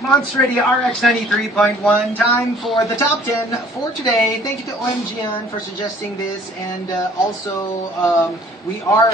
Monster Radio RX 93.1. Time for the top 10 for today. Thank you to JRhyan for suggesting this, and also we are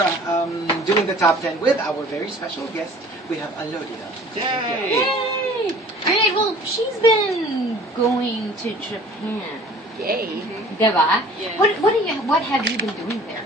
doing the top 10 with our very special guest. We have Alodia. Yay! Yay! Alright, well, she's been going to Japan. Yay! Diba? Yes. What have you been doing there?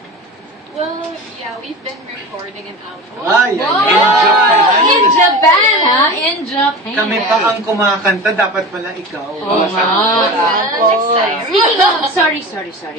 Well, yeah, we've been recording an album. Ay, In Japan, ha? In Japan. Kami pa ang kumakanta, dapat pala ikaw. Next time. Speaking of, sorry.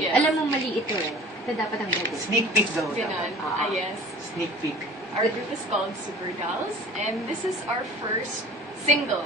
Yes. Alam mo, mali ito eh. Ito dapat ang gagawin. Sneak peek daw. Ganon. Yes. Sneak peek. Our group is called Super Dolls, and this is our first single.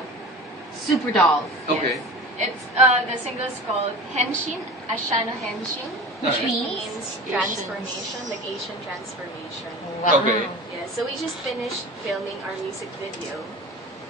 Super Dolls. Okay. It's the single is called Henshin, Ashano Henshin, which means transformation, like Asian transformation. Wow. Okay. Yeah, so we just finished filming our music video.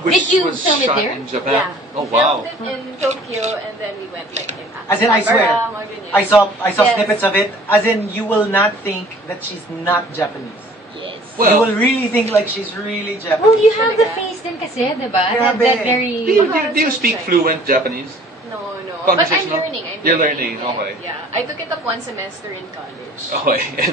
Did you was film it shot there? in Japan? Yeah. Oh wow. We filmed it in Tokyo, and then we went like in As in, I swear, mga ganyan. I saw Yes. snippets of it. As in, you will not think that she's not Japanese. Yes. Well- You will really think like she's really Japanese. Well, you have the Talaga? face din kasi, diba? Grabe. That very... Do you speak fluent Japanese? No. But I'm Conversational? learning. You're learning, okay. Yeah. I took it up one semester in college. Okay.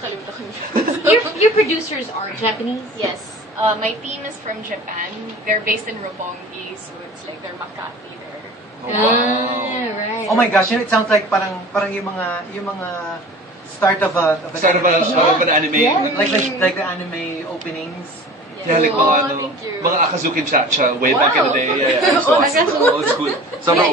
Kalimutan ko na. Your producers are Japanese? Yes. My team is from Japan. They're based in Roppongi, so it's like they're Makati there. Oh, wow. Right. Oh my gosh, it sounds like parang yung mga start of an anime. Yeah. like the anime openings. Yeah, like Oh, mga thank you. mga Akazukin Cha-Cha way back in the day. Yeah. So, Oh, old school. Sobrang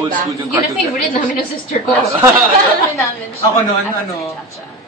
old school yung Yun ang cartoon. favorite namin ng sister ko. Ako noon,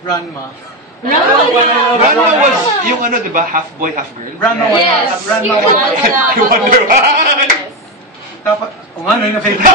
Ranma. Ranma was yung di ba, half boy, half girl? Ranma was Yes. Ranma You was want that. I wonder why. Yes. Dapat, yung favorite.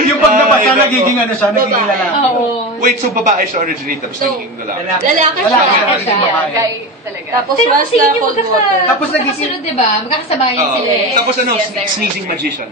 Yung pag nabasa, nagiging nagiging lalaki. Oo. Wait, so babae siya originally tapos naging lalaki? Lalaki siya. Lalaki siya. Yeah, guy talaga. Tapos Pero once kasi na yung cold water. Tapos nagiging- magkakasunod, diba? Magkakasabayan Oo. sila eh. Tapos Yes, I remember. sneezing magician.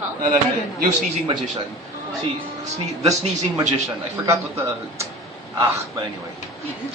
Huh? Naalala niyo? I don't know. Yung sneezing magician. The sneezing magician. I forgot what the... but anyway.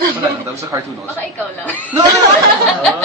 Wala lang, that was a cartoon also. Baka ikaw lang.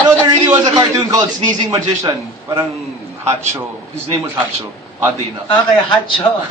No, there really was a cartoon called Sneezing Magician. Parang Hacho. His name was Hacho. Oddly enough. Kaya Hacho.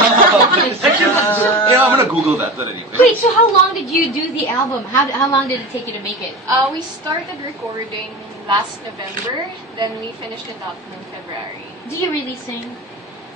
Yeah, I'm gonna Google that, but anyway. Wait, so how long did you do the album? How long did it take you to make it? We started recording last November, then we finished it up in February. Do you really sing?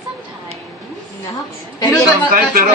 Sometimes. No. Sometimes, pero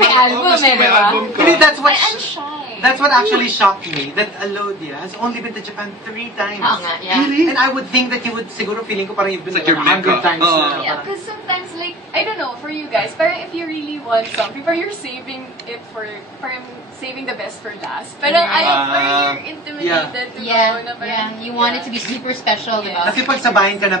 may album, Obviously, may diba? album ka. Hindi, that's what I'm shy. that's what actually shocked me. That Alodia has only been to Japan 3 times. Oo nga, yeah. Really? And I would think that you would, siguro feeling ko parang you've been It's like like your 100 Mecca. times. Yeah, because sometimes, like, I don't know, for you guys, parang if you really want something, parang you're saving it for, parang saving the best for last. Parang parang you're intimidated to Yeah, go na parang, yeah. You want it to be super special, Yeah. diba? Nakipagsabahin ka na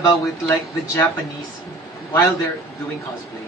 ba with like the Japanese while they're doing cosplay?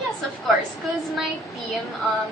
yes, of course. Because my team,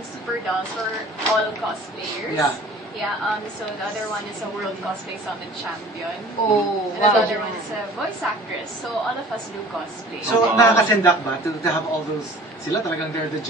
Super Dolls, were all cosplayers. Yeah. Yeah, so the other one is a World Cosplay Summit champion. Oh, And the other one is a voice actress. So all of us do cosplay. So, wow. nakakasendak ba to have all those, sila talagang they're the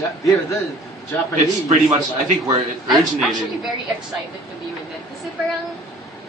Japanese. It's pretty much, diba? I think, where it I'm actually originated. very excited to be with them. Kasi parang,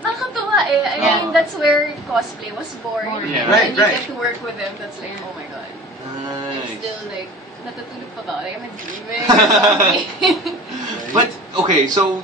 nakakatuwa eh. I Yeah. mean, that's where cosplay was born. Yeah. Right, And you right. get to work with them, that's like, oh my god. I'm Nice. still like, natutulog pa ba? Like, I'm dreaming. But, okay, so,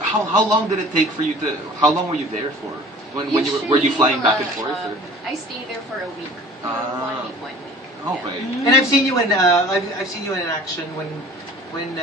how long did it take for you to, how long were you there for? When you were you Usually, flying back and mga, forth? Or? I stayed there for a week. Ah. 1 week. Okay. And I've seen you in I've seen you in action when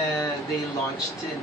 they launched in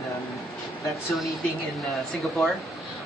that Sony thing in Singapore.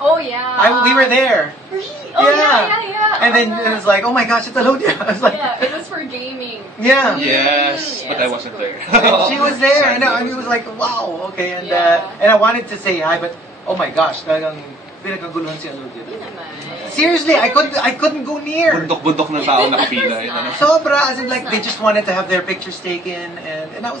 Oh yeah. We were there. Really? Oh yeah. And then it was like, oh my gosh, it's Alodia. I was like, Yeah, it was for gaming. yeah. Yes, but I Yes, wasn't of there. course. She was there, and it was like, wow, okay. And Yeah. and I wanted to say hi, but oh my gosh, talagang pinagkaguluhan si Alodia. Yun naman. Seriously, I couldn't go near. Bundok-bundok ng tao nakapila. Of course not. Sobra, as in like they just wanted to have their pictures taken, and I was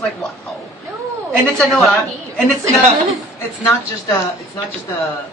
like, wow. No. And it's and it's not just a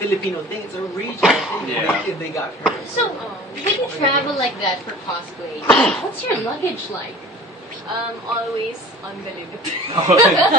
Filipino thing. It's a regional thing. Yeah. And they got her. So, when you travel like that for cosplay, what's your luggage like? Always on the limit.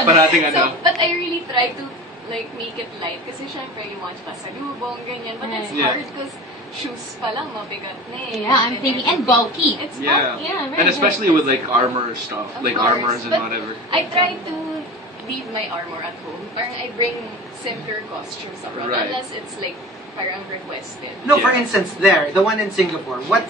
Parating So, ano. but I really try to like make it light kasi syempre you want pasalubong, ganyan. But it's Yeah. hard because shoes pa lang, mabigat na eh. Yeah, I'm thinking, and bulky. It's Yeah. bulky. Yeah, And especially with like armor stuff, Of like course. armors and But whatever. I try to leave my armor at home. Parang I bring simpler costumes abroad, Right. unless it's like parang requested. No, for Yeah. instance, the one in Singapore. What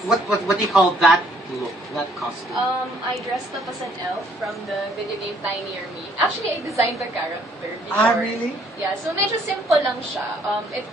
do you call that look? That costume? I dressed up as an elf from the video game Tiny Near Me. Actually, I designed the character before. Ah, really? Yeah, so medyo simple lang siya. It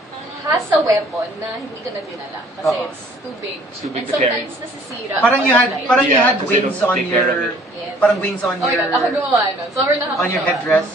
has a weapon na hindi ko na dinala kasi Oo. it's too big. It's too big and to carry. sometimes nasisira. Parang you on had flight. parang you Yeah, had kasi wings don't on take care of your it. Yes. parang wings on Oh my your God, ako gumawa nun. Sobrang nakakatawa. on your headdress.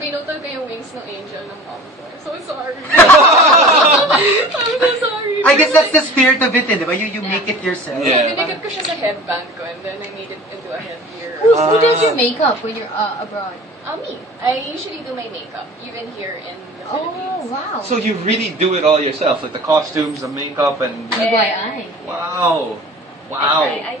Pinutol ko yung wings ng angel ng mom ko. So sorry. I'm so sorry. I guess that's the spirit of it, di ba? You make it yourself. Yeah. Dinikit ko siya sa headband ko and then I made it into a headgear. Who does your makeup when you're abroad? Me. I usually do my makeup, even here in the Oh, Philippines. wow. So you really do it all yourself, like the costumes, the makeup, and FYI. wow, wow. I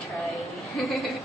try.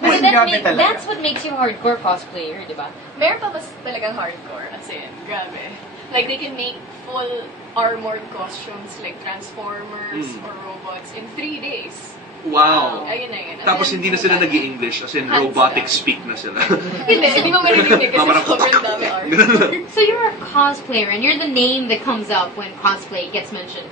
But Grabe talaga. that's what makes you a hardcore cosplayer, di ba? Meron pa mas talagang hardcore. As in, grabe. Like, they can make full armored costumes like Transformers or robots in 3 days. Wow. Ayun na yun. As Tapos in, hindi na sila nag-i-English, as in Hands robotic down. speak na sila. Hindi mo maririnig kasi Parang- sobrang dami armor. So you're a cosplayer, and you're the name that comes up when cosplay gets mentioned.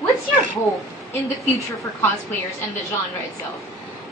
What's your hope in the future for cosplayers and the genre itself?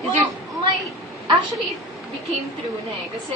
Is there... Well, actually, it became true na eh. Kasi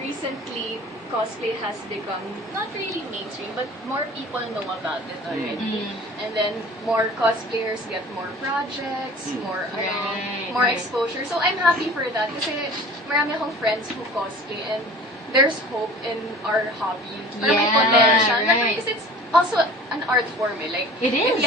recently, cosplay has become not really mainstream, but more people know about it already. And then more cosplayers get more projects, more Right. exposure. So I'm happy for that kasi marami akong friends who cosplay and there's hope in our hobby. Parang may Yeah, potential. right. Because it's also an art form eh. Like, It is.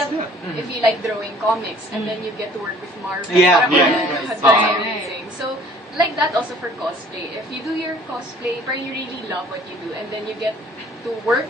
if you like drawing comics and then you get to work with Marvel. Yeah, parang, yeah, that's right. amazing. So, like that also for cosplay. If you do your cosplay, parang you really love what you do and then you get to work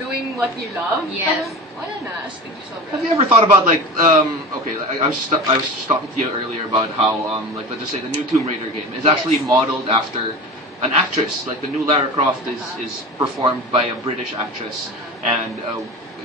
doing what you love. Yes. Parang, wala na. Astig sobra. Have you ever thought about like, okay, I was just talking to you earlier about how like let's just say the new Tomb Raider game is actually Yes. modeled after an actress. Like the new Lara Croft is performed by a British actress and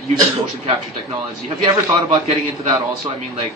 using motion capture technology. Have you ever thought about getting into that also? I mean, like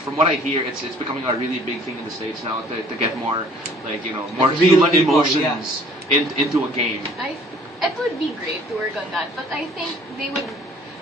from what I hear, it's becoming a really big thing in the States now to get more like more Like real human people, emotions into a game. It would be great to work on that, but I think they would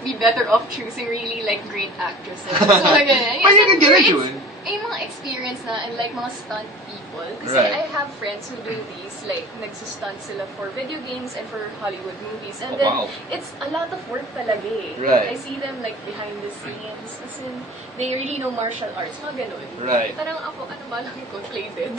be better off choosing really like great actresses. So, like, But you can get into it. Yung mga experience na and like mga stunt people. Kasi Right. I have friends who do these, like nagsustunt sila for video games and for Hollywood movies. And Oh, then wow. it's a lot of work talaga eh. Right. I see them like behind the scenes. As in, they really know martial arts. Mga ganun. Right. Parang ako, ano ba lang ko, play dead.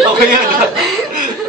Okay yan.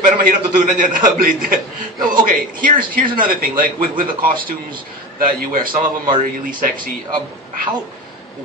Pero mahirap tutunan yan na Blade Dead. No, okay, here's another thing. Like with the costumes that you wear, some of them are really sexy.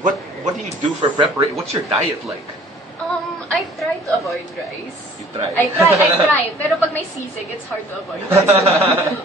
What do you do for preparation? What's your diet like? I try to avoid rice. You try. I try. Pero pag may sisig, it's hard to avoid rice.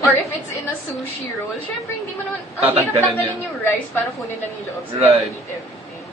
Or if it's in a sushi roll, syempre hindi mo naman, ang hirap Tatanggalin tanggalin yan. yung rice para kunin lang yung loob. So Right. you eat everything.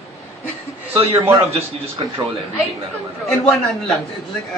So you're more of you just control I everything. na naman. control. And one ano lang, it's like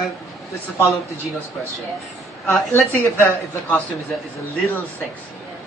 this is a follow up to Gino's question. Yes. Let's say if the costume is a little sexy. Yes.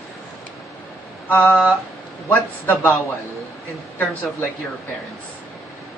What's the bawal in terms of like your parents?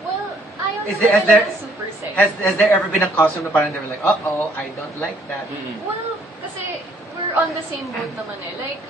Well, ayaw Is naman there- has there- talaga super sexy. Has there ever been a costume na parang they were like, uh-oh, I don't like that? Well, kasi we're on the same boat naman eh. Like,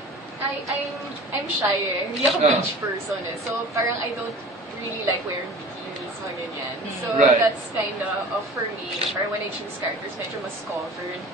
I'm shy eh. Hindi ako beach person eh. So, parang I don't really like wearing bikinis, mga ganyan. So, Right. that's kind of for me. Parang when I choose characters, medyo mas covered.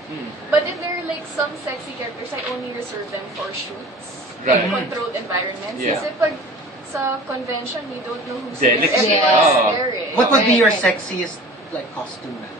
But if there are like some sexy characters, I only reserve them for shoots. Right. In controlled environments. Yeah. Kasi pag sa convention, we don't know who's Delicate. there. Yeah. Everyone's there eh. What would be your Right. sexiest like costume na?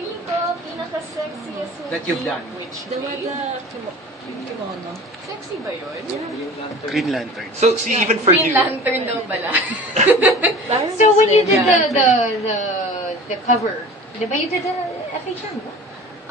Feeling ko, pinaka-sexiest would That you've be done. Which The day? kimono. Sexy ba yun? Green Lantern. So see, even for Green you, Lantern daw pala. So when you did Yeah. the cover, di ba you did the FHM?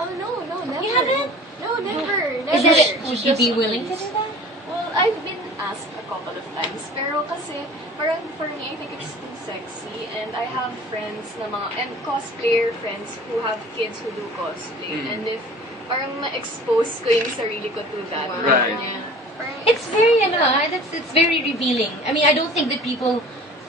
Oh, no, never. You haven't? No, never. Is that, would you be willing to do that? Well, I've been asked a couple of times, pero kasi, parang for me, I think it's too sexy, and I have friends na and cosplayer friends who have kids who do cosplay, and if parang ma-expose ko yung sarili ko to that, Right. parang Right? It's very, it's very revealing. I mean, I don't think that people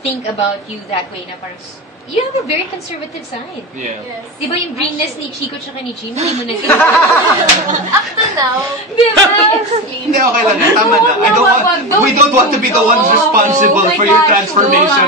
think about you that way na parang, you have a very conservative side. Yeah. Yes. Di ba yung greenness ni Chico tsaka ni Gino, hindi mo na Up to now, Di ba? Hindi, okay lang. Tama na. We don't want to be the ones responsible for your transformation.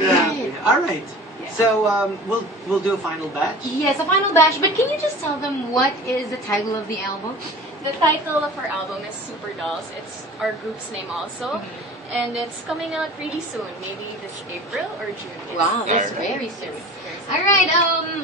Yeah. All right. So we'll do a final batch. Yes, a final batch. But can you just tell them what is the title of the album? the title of our album is Super Dolls. It's our group's name also. And it's coming out really soon, maybe this April or June. Yes. Wow, that's very soon. All right,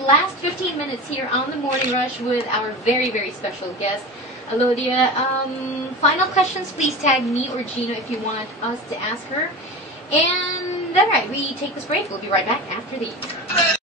last 15 minutes here on the Morning Rush with our very, very special guest, Alodia. Final questions, please tag me or Gino if you want us to ask her. And all right, we take this break. We'll be right back after these.